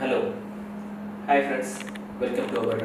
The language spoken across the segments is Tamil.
Hello, hi friends, welcome to our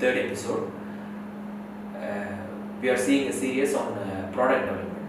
third episode. We are seeing a series on product development.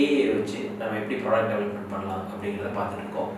AI வச்சு நம்ம எப்படி ப்ராடக்ட் டெவலப்மெண்ட் பண்ணலாம் அப்படிங்கிறத பார்த்துட்டு இருக்கோம்.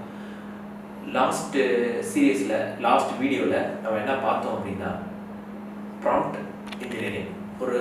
லாஸ்ட் வீடியோவில் நம்ம என்ன பார்த்தோம் அப்படின்னா ப்ராம்ப்ட் இன்ஜினியரிங். ஒரு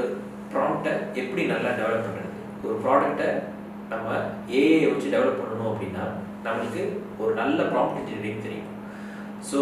ப்ராம்ப்டை எப்படி நல்லா டெவலப் பண்ணுறது, ஒரு ப்ராடக்டை நம்ம ஏஐ வச்சு டெவலப் பண்ணணும் அப்படின்னா நம்மளுக்கு ஒரு நல்ல ப்ராம்ப்ட் இன்ஜினியரிங் தெரியும். ஸோ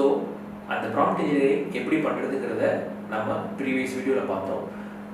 அந்த ப்ராம்ப்ட் இன்ஜினியரிங் எப்படி பண்ணுறதுங்கிறத நம்ம ப்ரீவியஸ் வீடியோவில் பார்த்தோம்.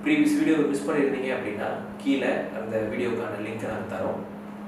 ப்ரீவியஸ் வீடியோ மிஸ் பண்ணியிருந்தீங்க அப்படின்னா கீழே அந்த வீடியோக்கான லிங்க்கை நாங்கள் தரோம்,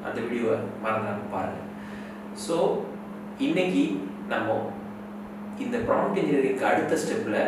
அந்த வீடியோவை மறந்துடாமல் பாருங்கள். ஸோ இன்றைக்கி நம்ம இந்த ப்ராம்ப்ட் இன்ஜினியரிங்க்கு அடுத்த ஸ்டெப்பில்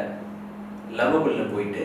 லவபிளில் போயிட்டு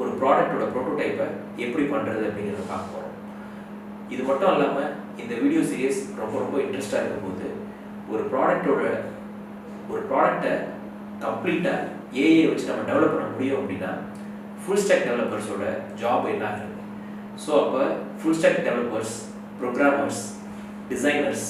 ஒரு ப்ராடக்டோட ப்ரோட்டோடைப்பை எப்படி பண்ணுறது அப்படிங்கிறத பார்க்க போகிறோம். இது மட்டும் இல்லாமல் இந்த வீடியோ சீரியஸ் ரொம்ப இன்ட்ரெஸ்டாக இருக்கும்போது ஒரு ப்ராடக்டை கம்ப்ளீட்டாக ஏஐ வச்சு நம்ம டெவலப் பண்ண முடியும் அப்படின்னா ஃபுல் ஸ்டாக் டெவலப்பர்ஸோட ஜாப் என்ன ஆகுது. ஸோ அப்போ full stack developers, programmers, designers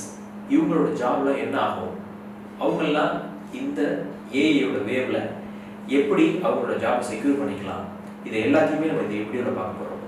இவங்களோட ஜாப்லாம் என்ன ஆகும், அவங்கெல்லாம் இந்த ஏஐயோட வேவில் எப்படி அவங்களோட ஜாப் செக்யூர் பண்ணிக்கலாம், இதை எல்லாத்தையுமே நம்ம இந்த வீடியோவில் பார்க்க போகிறோம்.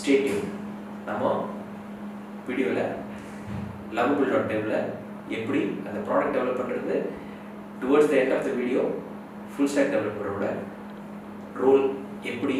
Stay tune. நம்ம வீடியோவில் lovable.devல எப்படி அந்த ப்ராடக்ட் டெவலப் பண்ணுறது, towards the end of the video full stack டெவலப்பரோட ரோல் எப்படி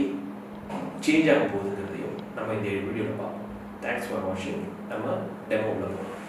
சேஞ்ச் ஆக போகுதுங்கிறதையும் நம்ம இந்த வீடியோவில் பார்ப்போம். தேங்க்ஸ் ஃபார் வாட்சிங். நம்ம டெமோவில் போகலாம்.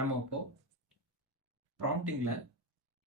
நம்ம இப்போ ப்ராம்ப்டிங்கில்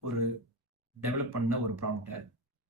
ஒரு டெவலப் பண்ண ஒரு ப்ராம்ப்டை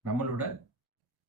நம்மளோட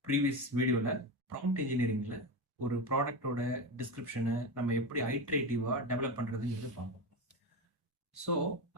ப்ரீவியஸ் வீடியோவில் ப்ராம்ப்ட் இன்ஜினியரிங்கில் ஒரு ப்ராடக்டோட டிஸ்கிரிப்ஷனை நம்ம எப்படி ஐட்ரேட்டிவாக டெவலப் பண்ணுறதுங்கிறது பார்ப்போம். ஸோ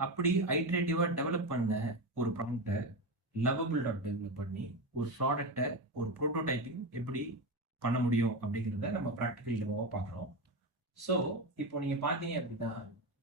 அப்படி ஐட்ரேட்டிவாக டெவலப் பண்ண ஒரு ப்ராம்ப்டை lovable.devல பண்ணி ஒரு ப்ராடக்டை ஒரு ப்ரோட்டோடைப்பிங் எப்படி பண்ண முடியும் அப்படிங்கிறத நம்ம ப்ராக்டிக்கல் டெமோவாக பார்க்குறோம். ஸோ இப்போ நீங்கள் பார்த்தீங்க அப்படின்னா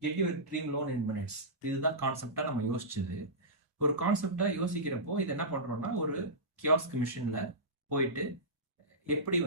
get your dream loan in minutes, இதுதான் கான்செப்டாக நம்ம யோசிச்சது. ஒரு கான்செப்டாக யோசிக்கிறப்போ இது என்ன பண்ணுறோம்னா ஒரு கியாஸ்க் மிஷினில் போயிட்டு எப்படி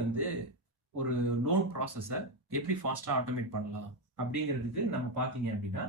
ஒரு லோன் ப்ராசஸை எப்படி ஃபாஸ்ட்டாக ஆட்டோமேட் பண்ணலாம் அப்படிங்கிறதுக்கு நம்ம பார்த்தீங்க அப்படின்னா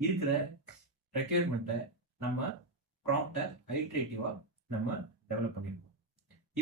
இருக்கிற ரெக்யர்மெண்ட்டை நம்ம ப்ராம்ப்டை ஐட்ரேட்டிவாக நம்ம டெவலப் பண்ணியிருக்கோம்.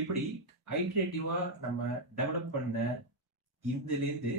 இப்படி ஐட்ரேட்டிவாக நம்ம டெவலப் பண்ண இதுலேருந்து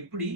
எப்படி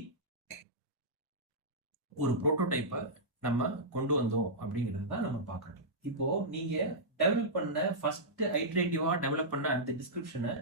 ஒரு ப்ரோட்டோடைப்பை நம்ம கொண்டு வந்தோம் அப்படிங்கிறது தான் நம்ம பார்க்குறோம். இப்போது நீங்கள் டெவலப் பண்ண ஃபஸ்ட்டு ஐட்ரேட்டிவாக டெவலப் பண்ண அந்த டிஸ்கிரிப்ஷனை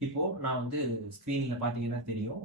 இப்போது நான் ஸ்க்ரீனில் பார்த்தீங்கன்னா தெரியும்.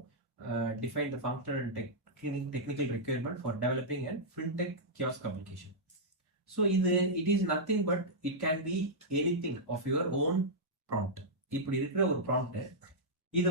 Define the functional technical requirement for developing a fintech kiosk application. So it is nothing but it can be anything of your own prompt. இப்படி இருக்கிற ஒரு prompt இது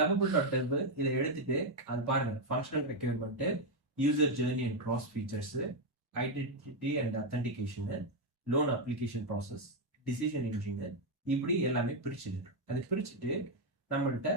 lovable.dev இதை எடுத்துட்டு அது பாருங்க, functional requirement, user journey and cross features, identity and authentication, loan application process, decision engine, இப்படி எல்லாமே பிரிச்சுது. அது பிரிச்சுட்டு நம்மள்கிட்ட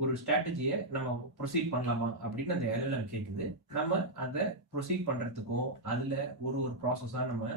ஒரு ஸ்ட்ராட்டஜியை நம்ம ப்ரொசீட் பண்ணலாமா அப்படின்னு அந்த எல்எல்எம் கேட்குது. நம்ம அதை ப்ரொசீட் பண்ணுறதுக்கும் அதில் ஒரு ப்ராசஸாக நம்ம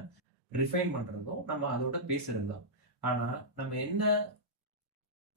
ரிஃபைன் பண்ணுறதும் நம்ம அதோட பேசுறது தான். ஆனால் நம்ம என்ன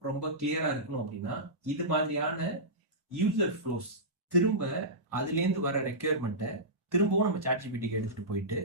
ரொம்ப கிளியராக இருக்கணும் அப்படின்னா இது மாதிரியான யூசர் ஃப்ளோஸ் திரும்ப அதுலேருந்து வர ரெக்யர்மெண்ட்டை திரும்பவும் நம்ம சாட்ஜிபிடிக்கு எடுத்துகிட்டு போயிட்டு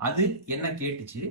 அது என்ன கேட்டுச்சு,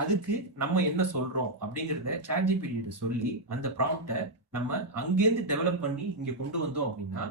அதுக்கு நம்ம என்ன சொல்றோம் அப்படிங்கிறத சாட்ஜிபிடி சொல்லி அந்த ப்ராம்ப்டை நம்ம அங்கேருந்து டெவலப் பண்ணி இங்கே கொண்டு வந்தோம் அப்படின்னா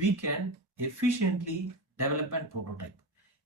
we can efficiently develop and prototype.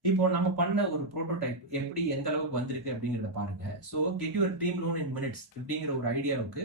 இப்போ நம்ம பண்ண ஒரு ப்ரோட்டோடைப் எப்படி எந்த அளவுக்கு வந்திருக்கு அப்படிங்கிறத பாருங்க. So get your dream loan in minutes அப்படிங்கிற ஒரு ஐடியாவுக்கு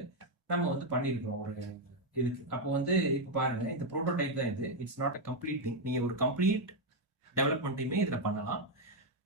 நம்ம பண்ணியிருக்கோம் ஒரு இதுக்கு. அப்போ இப்போ பாருங்க, இந்த ப்ரோட்டோடைப் தான் இது. It's not a complete thing. நீங்கள் ஒரு கம்ப்ளீட் டெவலப்மெண்ட்டையுமே இதில் பண்ணலாம்.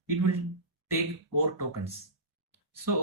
It will take more tokens. So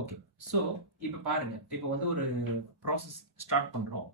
okay, so இப்போ பாருங்க, இப்போ ஒரு ப்ராசஸ் ஸ்டார்ட் பண்ணுறோம்.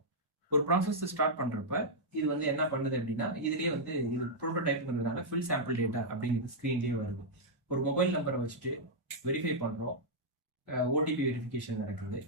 ஒரு ப்ராசஸ் ஸ்டார்ட் பண்ணுறப்ப இது என்ன பண்ணுது அப்படின்னா இதுலேயே இது ப்ரோட்டோடைப்ங்கிறதுனால ஃபில் சாம்பிள் டேட்டா அப்படிங்கிறது ஸ்க்ரீன்லேயே வருது. ஒரு மொபைல் நம்பரை வச்சுட்டு வெரிஃபை பண்ணுறோம், ஓடிபி வெரிஃபிகேஷன் நடக்குது.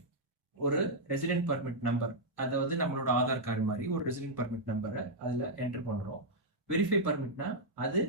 ஒரு ரெசிடென்ட் பர்மிட் நம்பர், அதை நம்மளோட ஆதார் கார்டு மாதிரி ஒரு ரெசிடென்ட் பர்மிட் நம்பரை அதில் என்ட்ரு பண்ணுறோம். வெரிஃபை பர்மிட்னா அது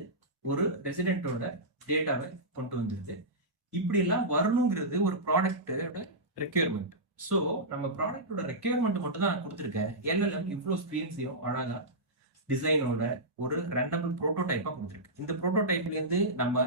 ஒரு ரெசிடென்ட்டோட டேட்டாவை கொண்டு வந்துருது. இப்படியெல்லாம் வரணுங்கிறது ஒரு ப்ராடக்டோட ரெக்யர்மெண்ட். ஸோ நம்ம ப்ராடக்டோட ரெக்யர்மெண்ட் மட்டும் தான் நான் கொடுத்துருக்கேன். எல்எல்எம் இவ்வளோ ஸ்க்ரீன்ஸையும் அழகாக டிசைனோட ஒரு ரேண்டபிள் ப்ரோட்டோடைப்பாக கொடுத்துருக்கு. ப்ரோட்டோடைப்லேருந்து நம்ம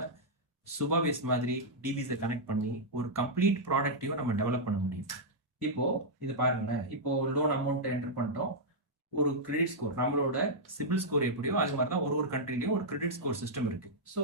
சுபாவேஸ் மாதிரி டிபிஸை கனெக்ட் பண்ணி ஒரு கம்ப்ளீட் ப்ராடக்ட்டையும் நம்ம டெவலப் பண்ண முடியும். இப்போ இது பாருங்களேன், இப்போ லோன் அமௌண்ட் என்டர் பண்ணிட்டோம், ஒரு கிரெடிட் ஸ்கோர், நம்மளோட சிபில் ஸ்கோர் எப்படியோ அது மாதிரி தான் ஒரு கண்ட்ரிலையும் ஒரு கிரெடிட் ஸ்கோர் சிஸ்டம் இருக்கு. ஸோ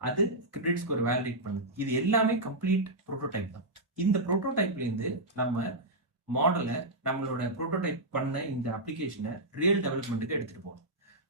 அது கிரெடிட் ஸ்கோர் வேலிடேட் பண்ணுது. இது எல்லாமே கம்ப்ளீட் ப்ரோட்டோடைப் தான். இந்த ப்ரோட்டோடைப்லேருந்து நம்ம மாடலை, நம்மளோட ப்ரோட்டோடைப் பண்ண இந்த அப்ளிகேஷனை ரியல் டெவலப்மெண்ட்டுக்கு எடுத்துகிட்டு போகணும்.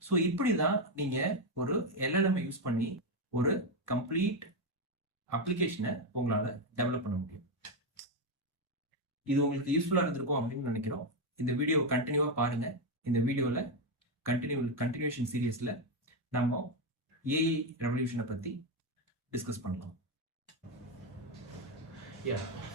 ஸோ இப்படி தான் நீங்கள் ஒரு எல்எல்எம் யூஸ் பண்ணி ஒரு கம்ப்ளீட் அப்ளிகேஷனை உங்களால் டெவலப் பண்ண முடியும். இது உங்களுக்கு யூஸ்ஃபுல்லாக இருந்திருக்கும் அப்படின்னு நினைக்கிறோம். இந்த வீடியோவை கண்டினியூவாக பாருங்கள். இந்த வீடியோவில் கண்டினியூஷன் சீரியஸில் நம்ம ஏஐ ரெவல்யூஷனை பற்றி டிஸ்கஸ் பண்ணலாம்.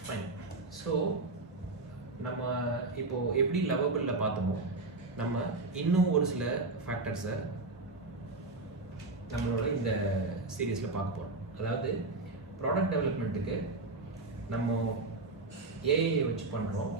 ஃபைன். ஸோ நம்ம இப்போ எப்படி லவபிளில் பார்த்தோமோ, நம்ம இன்னும் ஒரு சில ஃபேக்டர்ஸை நம்மளோட இந்த சீரீஸில் பார்க்க போகிறோம். அதாவது ப்ராடக்ட் டெவலப்மெண்ட்டுக்கு நம்ம ஏஐ வச்சு பண்ணுறோம்.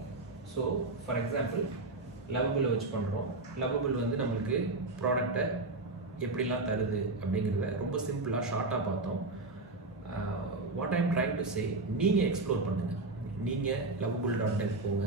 ஸோ ஃபார் எக்ஸாம்பிள் லவபிளை வச்சு பண்ணுறோம். லவபிள் வந்து நம்மளுக்கு ப்ராடக்டை எப்படிலாம் தருது அப்படிங்கிறத ரொம்ப சிம்பிளாக ஷார்ட்டாக பார்த்தோம். What I'm trying to say, நீங்கள் எக்ஸ்ப்ளோர் பண்ணுங்கள். நீங்கள் lovable.net போங்க.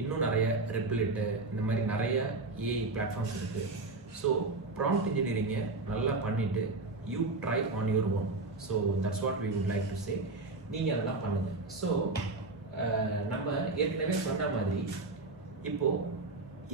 இன்னும் நிறைய ரெப்லிட்டு, இந்த மாதிரி நிறைய ஏஐ பிளாட்ஃபார்ம்ஸ் இருக்குது. ஸோ ப்ராம்ப்ட் இன்ஜினியரிங்கை நல்லா பண்ணிவிட்டு you try on your own. So that's what we would like to say. நீங்கள் அதெல்லாம் பண்ணுங்கள். ஸோ நம்ம ஏற்கனவே சொன்ன மாதிரி இப்போது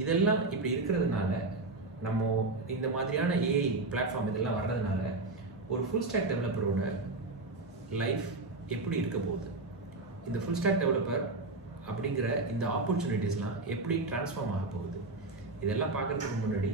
இதெல்லாம் இப்படி இருக்கிறதுனால, நம்ம இந்த மாதிரியான ஏஐ பிளாட்ஃபார்ம் இதெல்லாம் வர்றதுனால ஒரு ஃபுல் ஸ்டாக் டெவலப்பரோட லைஃப் எப்படி இருக்க போகுது, இந்த ஃபுல் ஸ்டாக் டெவலப்பர் அப்படிங்கிற இந்த ஆப்பர்ச்சுனிட்டிஸ்லாம் எப்படி ட்ரான்ஸ்ஃபார்ம் ஆக போகுது, இதெல்லாம் பார்க்குறதுக்கு முன்னாடி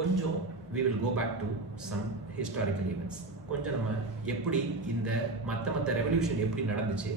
கொஞ்சம் we will go back to some historical events. கொஞ்சம் நம்ம எப்படி இந்த மற்ற ரெவல்யூஷன் எப்படி நடந்துச்சு,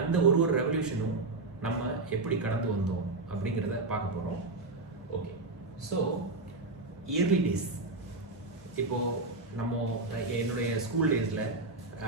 அந்த ஒரு ரெவல்யூஷனும் நம்ம எப்படி கடந்து வந்தோம் அப்படிங்கிறத பார்க்க போகிறோம். ஓகே. ஸோ இயர்லி டேஸ், இப்போது நம்ம என்னுடைய ஸ்கூல் டேஸில்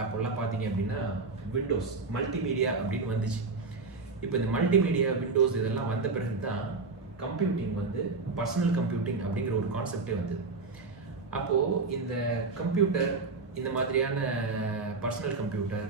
அப்போல்லாம் பார்த்தீங்க அப்படின்னா விண்டோஸ் மல்டிமீடியா அப்படின்னு வந்துச்சு. இப்போ இந்த மல்டிமீடியா விண்டோஸ் இதெல்லாம் வந்த பிறகு தான் கம்ப்யூட்டிங் வந்து பர்சனல் கம்ப்யூட்டிங் அப்படிங்கிற ஒரு கான்செப்டே வந்தது. அப்போது இந்த கம்ப்யூட்டர், இந்த மாதிரியான பர்சனல் கம்ப்யூட்டர்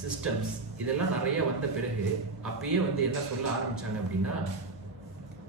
சிஸ்டம்ஸ் இதெல்லாம் நிறைய வந்த பிறகு அப்பயே வந்து என்ன சொல்ல ஆரம்பித்தாங்க அப்படின்னா,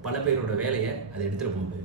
பல பேரோட வேலையை அதை எடுத்துகிட்டு போகுது.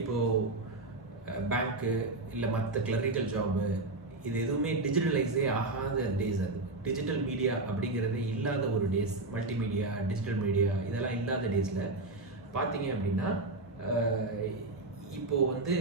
இப்போது பேங்க்கு இல்லை மற்ற கிளரிக்கல் ஜாபு இது எதுவுமே டிஜிட்டலைஸே ஆகாத டேஸ். அது டிஜிட்டல் மீடியா அப்படிங்கிறதே இல்லாத ஒரு டேஸ். மல்டிமீடியா, டிஜிட்டல் மீடியா இதெல்லாம் இல்லாத டேஸில் பார்த்தீங்க அப்படின்னா இப்போது வந்து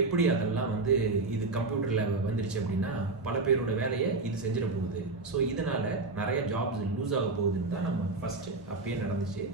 எப்படி அதெல்லாம் வந்து இது கம்ப்யூட்டரில் வந்துருச்சு அப்படின்னா பல பேரோட வேலையை இது செஞ்சிட போகுது. ஸோ இதனால் நிறைய ஜாப்ஸ் லூஸ் ஆக போகுதுன்னு தான் நம்ம ஃபஸ்ட்டு அப்பயே நடந்துச்சு.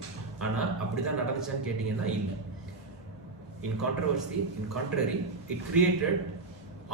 ஆனால் அப்படி தான் நடந்துச்சான்னு கேட்டிங்கன்னா இல்லை. இன் கான்ட்ரரி இட் கிரியேட்டட்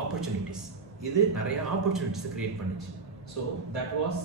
ஆப்பர்ச்சுனிட்டிஸ். இது நிறைய ஆப்பர்ச்சுனிட்டிஸை கிரியேட் பண்ணிச்சு. So that was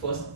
first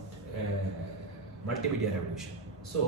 multimedia revolution. So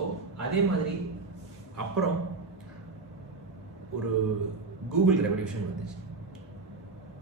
அதே மாதிரி அப்புறம் ஒரு கூகுள் ரெவல்யூஷன் வந்துச்சு.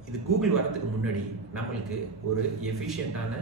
இது கூகுள் வரதுக்கு முன்னாடி நம்மளுக்கு ஒரு எஃபிஷியண்ட்டான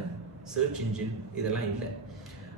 சர்ச் இன்ஜின் இதெல்லாம் இல்லை.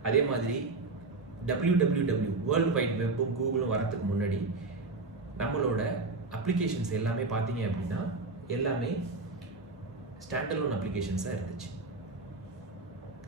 அதே மாதிரி www வேர்ல்டு வைட் வெப்பும் கூகுளும் வரதுக்கு முன்னாடி நம்மளோட அப்ளிகேஷன்ஸ் எல்லாமே பார்த்தீங்க அப்படின்னா எல்லாமே ஸ்டாண்டலோன் அப்ளிகேஷன்ஸாக இருந்துச்சு.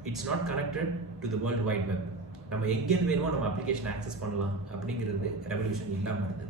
It's not connected to the world wide web. நம்ம எங்கேருந்து வேணுமோ நம்ம அப்ளிகேஷன் ஆக்சஸ் பண்ணலாம் அப்படிங்கிறது ரெவல்யூஷன் இல்லாமல் இருந்தது.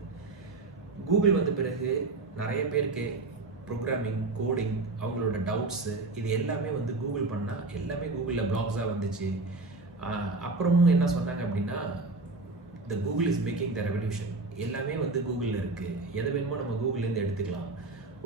கூகுள் வந்த பிறகு நிறைய பேருக்கு ப்ரோக்ராமிங், கோடிங், அவங்களோட டவுட்ஸு இது எல்லாமே வந்து கூகுள் பண்ணால் எல்லாமே கூகுளில் பிளாக்ஸாக வந்துச்சு. அப்புறமும் என்ன சொன்னாங்க அப்படின்னா, the Google is making the revolution. எல்லாமே வந்து கூகுளில் இருக்குது, எதை வேணுமோ நம்ம கூகுள்லேருந்து எடுத்துக்கலாம்.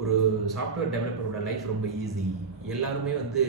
ஒரு சாஃப்ட்வேர் டெவலப்பரோட லைஃப் ரொம்ப ஈஸி. எல்லாருமே வந்து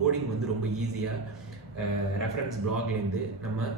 கோடிங் வந்து ரொம்ப ஈஸியாக ரெஃபரன்ஸ் பிளாக்லேருந்து நம்ம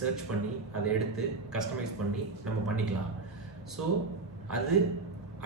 சர்ச் பண்ணி அதை எடுத்து கஸ்டமைஸ் பண்ணி நம்ம பண்ணிக்கலாம். ஸோ அது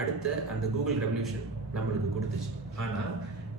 அடுத்த அந்த கூகுள் ரெவல்யூஷன் நம்மளுக்கு கொடுத்துச்சு. ஆனால்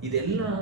இதெல்லாம்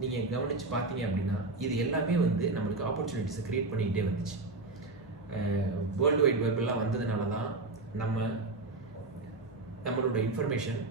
நீங்கள் கவனித்து பார்த்தீங்க அப்படின்னா இது எல்லாமே வந்து நம்மளுக்கு ஆப்பர்ச்சுனிட்டிஸை க்ரியேட் பண்ணிக்கிட்டே வந்துச்சு. வேர்ல்டு வைட் வெப்பெல்லாம் வந்ததுனால தான் நம்மளோட information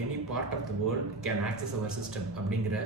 any part of the world can access our system அப்படிங்கிற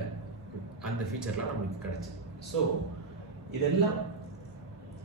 அந்த ஃபீச்சர்லாம் நம்மளுக்கு கிடச்சி. ஸோ இதெல்லாம்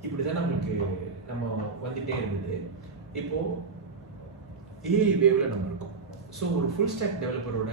இப்படி தான் நம்மளுக்கு நம்ம வந்துகிட்டே இருந்தது. இப்போது ஏஐ வேவில் நம்ம இருக்கோம். ஸோ ஒரு ஃபுல் ஸ்டாக் டெவலப்பரோட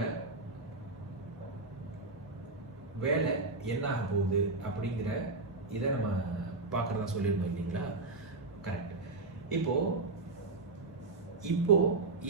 வேலை என்ன ஆக போகுது அப்படிங்கிற இதை நம்ம பார்க்குறதா சொல்லியிருந்தோம் இல்லைங்களா? கரெக்ட். இப்போ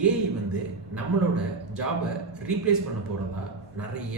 ஏஐ வந்து நம்மளோட ஜாபை ரீப்ளேஸ் பண்ண போகிறதா நிறைய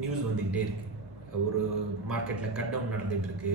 நியூஸ் வந்துக்கிட்டே இருக்கு. ஒரு மார்க்கெட்டில் கட் டவுன் நடந்துகிட்டு இருக்கு,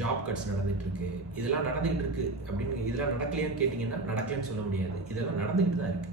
ஜாப் கட்ஸ் நடந்துகிட்டு இருக்கு. இதெல்லாம் நடந்துகிட்டு இருக்கு அப்படின்னு இதெல்லாம் நடக்கலையான்னு கேட்டிங்கன்னா நடக்கலைன்னு சொல்ல முடியாது. இதெல்லாம் நடந்துக்கிட்டு தான் இருக்கு.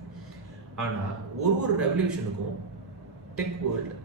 ஆனால் ஒரு ரெவல்யூஷனுக்கும் டெக் வேர்ல்டு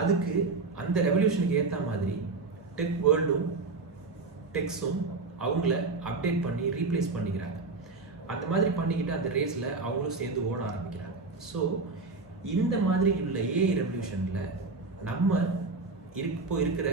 அதுக்கு அந்த ரெவல்யூஷனுக்கு ஏற்ற மாதிரி டெக் வேர்ல்டும் டெக்ஸும் அவங்கள அப்டேட் பண்ணி ரீப்ளேஸ் பண்ணிக்கிறாங்க. அந்த மாதிரி பண்ணிக்கிட்டு அந்த ரேஸில் அவங்களும் சேர்ந்து ஓட ஆரம்பிக்கிறாங்க. ஸோ இந்த மாதிரி உள்ள ஏஐ ரெவல்யூஷனில் நம்ம இப்போ இருக்கிற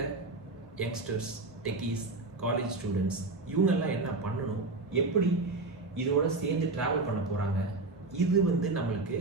யங்ஸ்டர்ஸ், டெக்கீஸ், காலேஜ் ஸ்டூடெண்ட்ஸ் இவங்கெல்லாம் என்ன பண்ணணும், எப்படி இதோட சேர்ந்து ட்ராவல் பண்ண போகிறாங்க, இது வந்து நம்மளுக்கு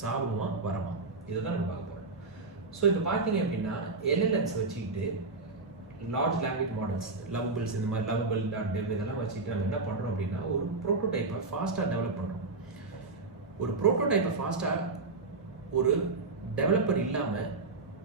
சாபமா வரமா, இதை தான் நம்ம பார்க்க போகிறோம். ஸோ இப்போ பார்த்தீங்க அப்படின்னா எல்எல்எம்ஸ் வச்சுக்கிட்டு லார்ஜ் லாங்குவேஜ் மாடல்ஸ், லவபிள்ஸ், இந்த மாதிரி lovable.dev இதெல்லாம் வச்சுக்கிட்டு நம்ம என்ன பண்ணுறோம் அப்படின்னா ஒரு ப்ரோட்டோடைப்பை ஃபாஸ்ட்டாக டெவலப் பண்ணுறோம். ஒரு ப்ரோட்டோடைப்பை ஃபாஸ்ட்டாக ஒரு டெவலப்பர் இல்லாமல்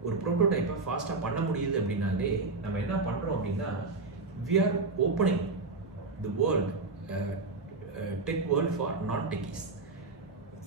ஒரு ப்ரோட்டோடைப்பை ஃபாஸ்ட்டாக பண்ண முடியுது அப்படின்னாலே நம்ம என்ன பண்ணுறோம் அப்படின்னா we are opening the world, tech world for non-techies.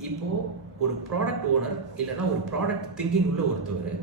இப்போது ஒரு ப்ராடக்ட் ஓனர் இல்லைன்னா ஒரு ப்ராடக்ட் திங்கிங் உள்ள ஒருத்தவர்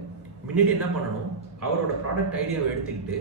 முன்னாடி என்ன பண்ணணும், அவரோட ப்ராடக்ட் ஐடியாவை எடுத்துக்கிட்டு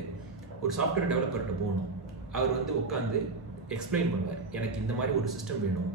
ஒரு சாஃப்ட்வேர் டெவலப்பர்கிட்ட போகணும். அவர் வந்து உட்காந்து எக்ஸ்பிளைன் பண்ணுவார், எனக்கு இந்த மாதிரி ஒரு சிஸ்டம் வேணும்,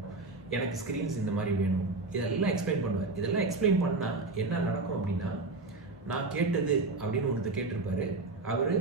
எனக்கு ஸ்க்ரீன்ஸ் இந்த மாதிரி வேணும், இதெல்லாம் எக்ஸ்பிளைன் பண்ணுவார். இதெல்லாம் எக்ஸ்பிளைன் பண்ணால் என்ன நடக்கும் அப்படின்னா, நான் கேட்டது அப்படின்னு ஒருத்தர் கேட்டிருப்பாரு, அவர்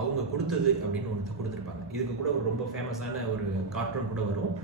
அவங்க கொடுத்தது அப்படின்னு ஒருத்தர் கொடுத்துருப்பாங்க. இதுக்கு கூட ஒரு ரொம்ப ஃபேமஸான ஒரு கார்ட்டூன் கூட வரும்.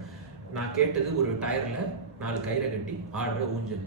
நான் கேட்டது ஒரு டயரில் 4 கயிறை கட்டி ஆடுற ஊஞ்சல்,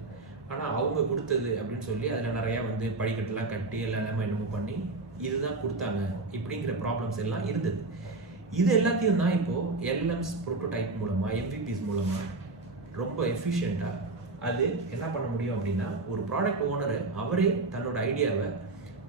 ஆனால் அவங்க கொடுத்தது அப்படின்னு சொல்லி அதில் நிறையா வந்து படிக்கட்டெல்லாம் கட்டி எல்லாம் என்னமோ பண்ணி இதுதான் கொடுத்தாங்க. இப்படிங்கிற ப்ராப்ளம்ஸ் எல்லாம் இருந்தது. இது எல்லாத்தையும் தான் இப்போது எல்எம்ஸ் ப்ரோட்டோடைப் மூலமாக, எம்விபிஸ் மூலமாக ரொம்ப எஃபிஷியண்ட்டாக அது என்ன பண்ண முடியும் அப்படின்னா ஒரு ப்ராடக்ட் ஓனரு அவரே தன்னோட ஐடியாவை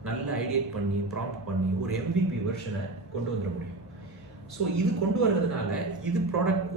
நல்லா ஐடியேட் பண்ணி ப்ராம்ப்ட் பண்ணி ஒரு எம்விபி வெர்ஷனை கொண்டு வந்துட முடியும். ஸோ இது கொண்டு வர்றதுனால இது ப்ராடக்ட்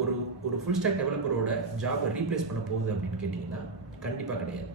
ஒரு ஃபுல் ஸ்டாக் டெவலப்பரோட ஜாபை ரீப்ளேஸ் பண்ண போகுது அப்படின்னு கேட்டிங்கன்னா கண்டிப்பாக கிடையாது.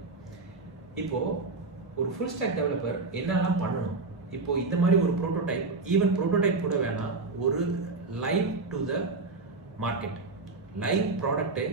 இப்போது ஒரு ஃபுல் ஸ்டாக் டெவலப்பர் என்னெல்லாம் பண்ணணும், இப்போது இந்த மாதிரி ஒரு ப்ரோட்டோடைப், ஈவன் ப்ரோட்டோடைப் கூட வேணாம், ஒரு live to the market live ப்ராடக்டை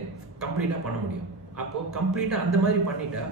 கம்ப்ளீட்டாக பண்ண முடியும். அப்போது கம்ப்ளீட்டாக அந்த மாதிரி பண்ணிட்டா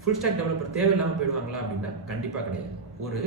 ஃபுல் ஸ்டாக் டெவலப்பர் தேவையில்லாமல் போயிடுவாங்களா அப்படின்னா கண்டிப்பாக கிடையாது. ஒரு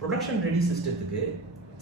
ப்ரொடக்ஷன் ரெடி சிஸ்டத்துக்கு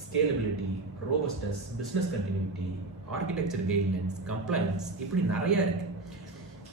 scalability, robustness, business continuity, architecture guidelines, compliance, இப்படி நிறையா இருக்குது.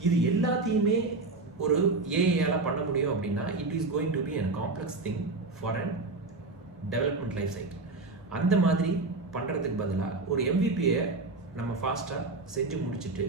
இது எல்லாத்தையுமே ஒரு ஏஐயால் பண்ண முடியும் அப்படின்னா it is going to be a complex thing for an development life cycle. அந்த மாதிரி பண்ணுறதுக்கு பதிலாக ஒரு எம்விபியை நம்ம ஃபாஸ்ட்டாக செஞ்சு முடிச்சுட்டு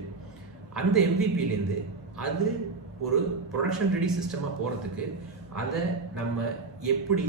அந்த எம்விபிலேருந்து அது ஒரு ப்ரொடக்ஷன் ரெடி சிஸ்டமாக போகிறதுக்கு அதை நம்ம எப்படி,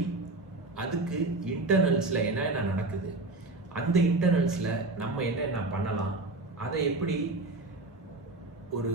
அதுக்கு இன்டர்னல்ஸில் என்ன நடக்குது, அந்த இன்டர்னல்ஸில் நம்ம என்ன பண்ணலாம், அதை எப்படி ஒரு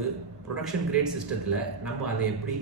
ப்ரொடக்ஷன் கிரேட் சிஸ்டத்தில் நம்ம அதை எப்படி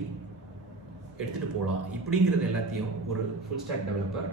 எடுத்துகிட்டு போகலாம், இப்படிங்கிறது எல்லாத்தையும் ஒரு ஃபுல் ஸ்டாக் டெவலப்பர்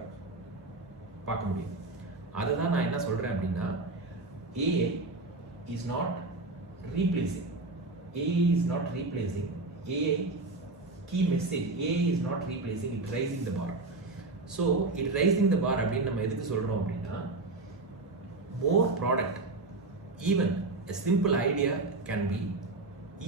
பார்க்க முடியும். அதை தான் நான் என்ன சொல்கிறேன் அப்படின்னா AI is not replacing. AI is not replacing. AI key message, AI is not replacing, it raising the bar. So it raising the bar அப்படின்னு நம்ம எதுக்கு சொல்கிறோம் அப்படின்னா more product, even a simple idea can be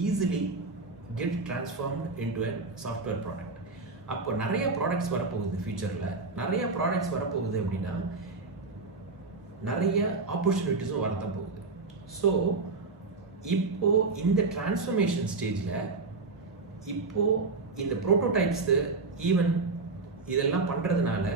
easily get transformed into a software product. அப்போ நிறைய ப்ராடக்ட்ஸ் வரப்போகுது, ஃபியூச்சரில் நிறைய ப்ராடக்ட்ஸ் வரப்போகுது அப்படின்னா நிறைய ஆப்பர்ச்சுனிட்டிஸும் வரத்தான் போகுது. ஸோ இப்போது இந்த டிரான்ஸ்ஃபர்மேஷன் ஸ்டேஜில் இப்போது இந்த ப்ரோட்டோடைப்ஸு ஈவன் இதெல்லாம் பண்ணுறதுனால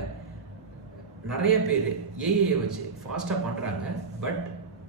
நிறைய பேர் ஏஐயை வச்சு ஃபாஸ்ட்டாக பண்ணுறாங்க. பட்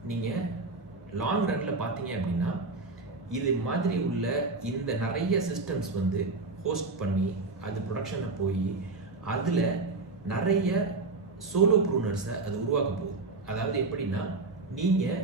நீங்கள் லாங் ரன்னில் பார்த்தீங்க அப்படின்னா இது மாதிரி உள்ள இந்த நிறைய சிஸ்டம்ஸ் வந்து ஹோஸ்ட் பண்ணி அது ப்ரொடக்ஷனில் போய் அதில் நிறைய சோலோ ப்ரூனர்ஸை அது உருவாக்க போகுது. அதாவது எப்படின்னா நீங்கள்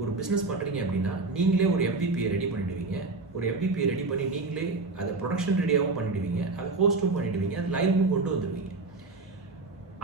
ஒரு பிஸ்னஸ் பண்ணுறீங்க அப்படின்னா நீங்களே ஒரு எம்விபியை ரெடி பண்ணிடுவீங்க. ஒரு எம்விபியை ரெடி பண்ணி நீங்களே அதை ப்ரொடக்ஷன் ரெடியாகவும் பண்ணிடுவீங்க, அதை ஹோஸ்ட்டும் பண்ணிடுவீங்க, அது லைவும் கொண்டு வந்துடுவீங்க.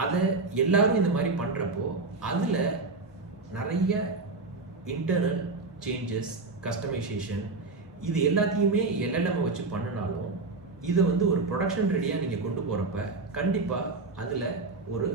அதை எல்லாரும் இந்த மாதிரி பண்ணுறப்போ அதில் நிறைய இன்டர்னல் சேஞ்சஸ், கஸ்டமைசேஷன், இது எல்லாத்தையுமே எல்எல்எம் வச்சு பண்ணினாலும் இதை வந்து ஒரு ப்ரொடக்ஷன் ரெடியாக நீங்கள் கொண்டு போகிறப்ப கண்டிப்பாக அதில் ஒரு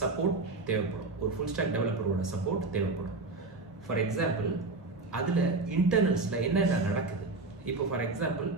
சப்போர்ட் தேவைப்படும். ஒரு ஃபுல் ஸ்டாக் டெவலப்பரோட சப்போர்ட் தேவைப்படும். ஃபார் எக்ஸாம்பிள், அதில் இன்டர்னல்ஸில் என்னென்ன நடக்குது. இப்போ ஃபார் எக்ஸாம்பிள்,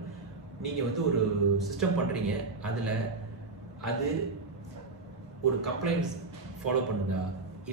நீங்கள் வந்து ஒரு சிஸ்டம் பண்ணுறீங்க, அதில் அது ஒரு கம்ப்ளைண்ட்ஸ் ஃபாலோ பண்ணுதா,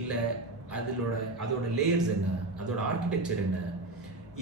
இல்லை அதோட லேயர்ஸ் என்ன, அதோட ஆர்கிடெக்சர் என்ன,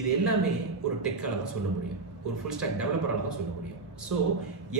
இது எல்லாமே ஒரு டெக்கால தான் சொல்ல முடியும், ஒரு ஃபுல் ஸ்டாக் டெவலப்பரால் தான் சொல்ல முடியும். ஸோ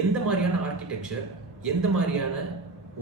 எந்த மாதிரியான ஆர்கிடெக்சர், எந்த மாதிரியான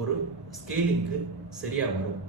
ஒரு ஸ்கேலிங்க்கு சரியாக வரும்.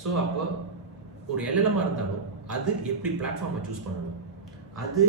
ஸோ அப்போ ஒரு எல்எல்எம்மாக இருந்தாலும் அது எப்படி பிளாட்ஃபார்மை சூஸ் பண்ணணும், அது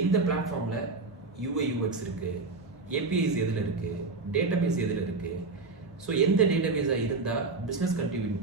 எந்த பிளாட்ஃபார்மில் யூஐ யூஎக்ஸ் இருக்குது, ஏபிஐஸ் எதில் இருக்குது, டேட்டாபேஸ் எதில் இருக்குது, ஸோ எந்த டேட்டாபேஸாக இருந்தால் பிஸ்னஸ்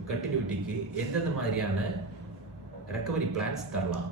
கண்டினியூட்டிக்கு எந்தெந்த மாதிரியான ரெக்கவரி பிளான்ஸ் தரலாம்,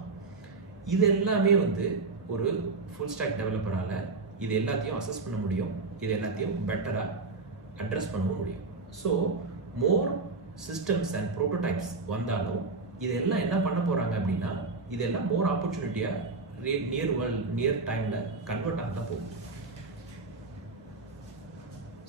இது எல்லாமே வந்து ஒரு ஃபுல் ஸ்டாக் டெவலப்பரால் இது எல்லாத்தையும் அசஸ் பண்ண முடியும், இது எல்லாத்தையும் பெட்டராக அட்ரஸ் பண்ணவும் முடியும். So more systems and prototypes வந்தாலும் இதெல்லாம் என்ன பண்ண போகிறாங்க அப்படின்னா, இதெல்லாம் மோர் ஆப்பர்ச்சுனிட்டியாக நியர் டைமில் கன்வெர்ட் ஆக தான் போகும்.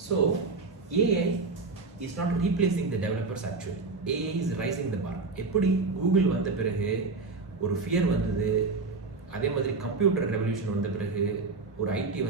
So AI is not replacing the developers, actually AI is raising the bar. எப்படி கூகுள் வந்த பிறகு ஒரு ஃபியர் வந்தது, அதே மாதிரி கம்ப்யூட்டர் ரெவல்யூஷன் வந்த பிறகு ஒரு ஐடி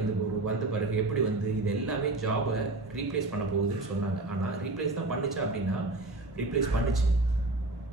வந்த பிறகு எப்படி வந்து இது எல்லாமே ஜாபை ரீப்ளேஸ் பண்ண போகுதுன்னு சொன்னாங்க. ஆனால் ரீப்ளேஸ் தான் பண்ணுச்சா அப்படின்னா ரீப்ளேஸ் பண்ணுச்சு.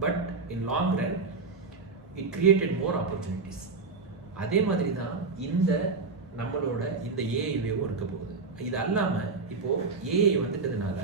But in long run it created more opportunities. அதே மாதிரி தான் நம்மளோட இந்த ஏஐ வேவும் இருக்க போகுது. இது அல்லாமல் இப்போது ஏஐ வந்துட்டதுனால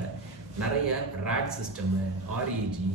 நிறைய rack system, RAG,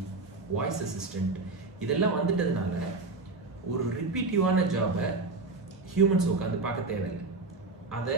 voice assistant இதெல்லாம் வந்துட்டதுனால ஒரு ரிப்பீட்டிவான ஜாபை ஹியூமன்ஸ் உட்காந்து பார்க்க தேவையில்லை, அதை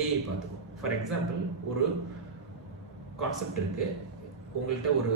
ஏஐ பார்த்துக்கும். ஃபார் எக்ஸாம்பிள், ஒரு கான்செப்ட் இருக்குது, உங்கள்கிட்ட ஒரு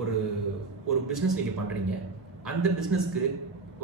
ஒரு ஒரு பிஸ்னஸ் நீங்கள் பண்ணுறீங்க, அந்த பிஸ்னஸ்க்கு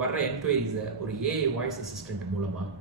வர்ற என்கொயரிஸை ஒரு ஏஐ வாய்ஸ் அசிஸ்டண்ட் மூலமாக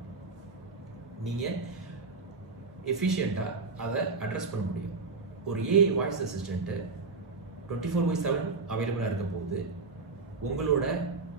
நீங்கள் எஃபிஷியண்ட்டாக அதை அட்ரஸ் பண்ண முடியும். ஒரு ஏஐ வாய்ஸ் அசிஸ்டண்ட்டு 24/7 அவைலபிளாக இருக்க போகுது. உங்களோட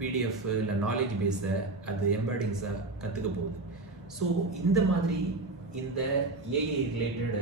பிடிஎஃப் இல்லை நாலேஜ் பேஸை அது எம்பெடிங்ஸாக கற்றுக்க போகுது. ஸோ இந்த மாதிரி இந்த ஏஐ ரிலேட்டட்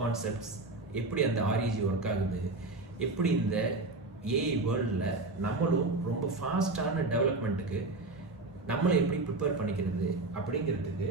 கான்செப்ட்ஸ், எப்படி அந்த ஆர்இஜி ஒர்க் ஆகுது, எப்படி இந்த ஏஐ வேர்ல்டில் நம்மளும் ரொம்ப ஃபாஸ்டான டெவலப்மெண்ட்டுக்கு நம்மளை எப்படி ப்ரிப்பேர் பண்ணிக்கிறது அப்படிங்கிறதுக்கு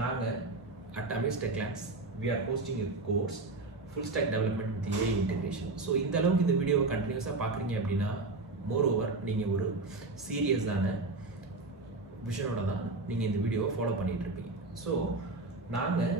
நாங்கள் at Amaze Techlance we are hosting a course full stack development with AI integration. So இந்த அளவுக்கு இந்த வீடியோவை கண்டினியூஸாக பார்க்குறீங்க அப்படின்னா மோரோவர் நீங்கள் ஒரு சீரியஸான விஷனோட தான் நீங்கள் இந்த வீடியோவை ஃபாலோ பண்ணிகிட்டு இருப்பீங்க. ஸோ நாங்கள்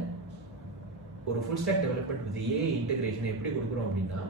ஒரு full stack development with AI இன்டெகிரேஷனை எப்படி கொடுக்குறோம் அப்படின்னா,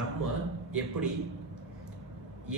நம்ம எப்படி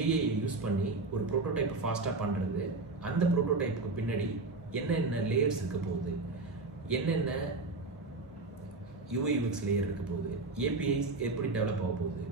ஏஐ யூஸ் பண்ணி ஒரு ப்ரோட்டோடைப்பை ஃபாஸ்ட்டாக பண்ணுறது, அந்த ப்ரோட்டோடைப்புக்கு பின்னாடி என்னென்ன லேயர்ஸ் இருக்க போகுது, என்னென்ன யூஐயூஎக்ஸ் லேயர் இருக்க போகுது, ஏபிஐஸ் எப்படி டெவலப் ஆக போகுது,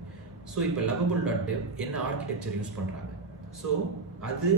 ஸோ இப்போ lovable.dev என்ன ஆர்கிடெக்சர் யூஸ் பண்ணுறாங்க, ஸோ அது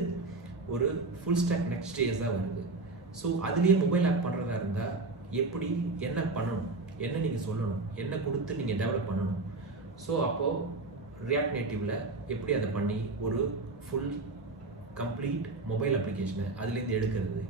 ஒரு ஃபுல் ஸ்டாக் நெக்ஸ்ட் ஸ்டேஜாக வருது. ஸோ அதுலேயே மொபைல் ஆப் பண்ணுறதா இருந்தால் எப்படி என்ன பண்ணணும், என்ன நீங்கள் சொல்லணும், என்ன கொடுத்து நீங்கள் டெவலப் பண்ணணும், ஸோ அப்போது ரியாக்ட் நேட்டிவில் எப்படி அதை பண்ணி ஒரு ஃபுல் கம்ப்ளீட் மொபைல் அப்ளிகேஷனை அதுலேருந்து எடுக்கிறது,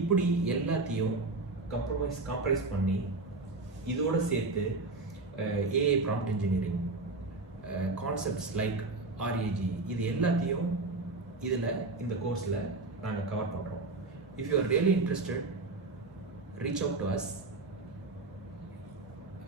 இப்படி எல்லாத்தையும் காம்ப்ரமைஸ் பண்ணி இதோடு சேர்த்து AI prompt engineering concepts like RAG இது எல்லாத்தையும் இதில் இந்த கோர்ஸில் நாங்கள் கவர் பண்ணுறோம். If you are really interested, reach out to us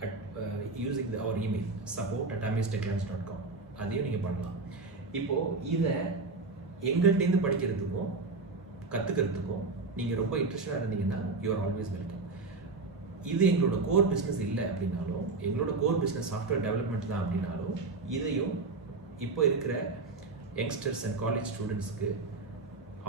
at using our email support@amaztechlines.com. அதையும் நீங்கள் பண்ணலாம். இப்போது இதை எங்கள்கிட்டேருந்து படிக்கிறதுக்கும் கற்றுக்கிறதுக்கும் நீங்கள் ரொம்ப இன்ட்ரெஸ்டாக இருந்தீங்கன்னா யூ ஆர் ஆல்வேஸ் வெல்கம். இது எங்களோட கோர் பிஸ்னஸ் இல்லை அப்படின்னாலும், எங்களோட கோர் பிஸ்னஸ் சாஃப்ட்வேர் டெவலப்மெண்ட் தான் அப்படின்னாலும், இதையும் இப்போ இருக்கிற யங்ஸ்டர்ஸ் அண்ட் காலேஜ் ஸ்டூடெண்ட்ஸ்க்கு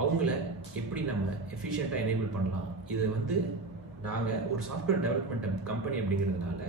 அவங்கள எப்படி நம்ம எஃபிஷியண்ட்டாக எனேபிள் பண்ணலாம், இதை வந்து நாங்கள் ஒரு சாஃப்ட்வேர் டெவலப்மெண்ட் கம்பெனி அப்படிங்கிறதுனால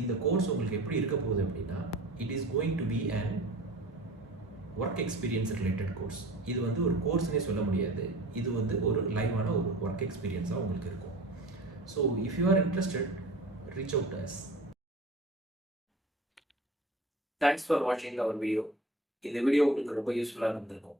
இந்த கோர்ஸ் உங்களுக்கு எப்படி இருக்க போகுது அப்படின்னா, it is going to be and work experience related course. இது வந்து ஒரு கோர்ஸ்னே சொல்ல முடியாது, இது வந்து ஒரு லைவான ஒரு ஒர்க் எக்ஸ்பீரியன்ஸாக உங்களுக்கு இருக்கும். So if you are interested, reach out to us. Thanks for வாட்சிங் அவர் வீடியோ. இந்த வீடியோ உங்களுக்கு ரொம்ப யூஸ்ஃபுல்லாக இருந்திருக்கும்.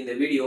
இந்த வீடியோ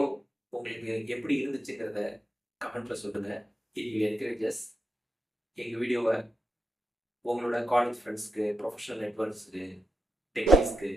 உங்களுக்கு எப்படி இருந்துச்சுங்கிறத கமெண்ட்டில் சொல்லுங்கள். It will encourages. எங்கள் வீடியோவை உங்களோட காலேஜ் ஃப்ரெண்ட்ஸ்க்கு, ப்ரொஃபஷனல் நெட்வொர்க்ஸுக்கு, டெக்னீஸ்க்கு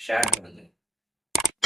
ஷேர் பண்ணுங்கள்.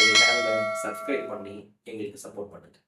எங்கள் சேனலை சப்ஸ்கிரைப் பண்ணி எங்களுக்கு சப்போர்ட் பண்ணுங்கள்.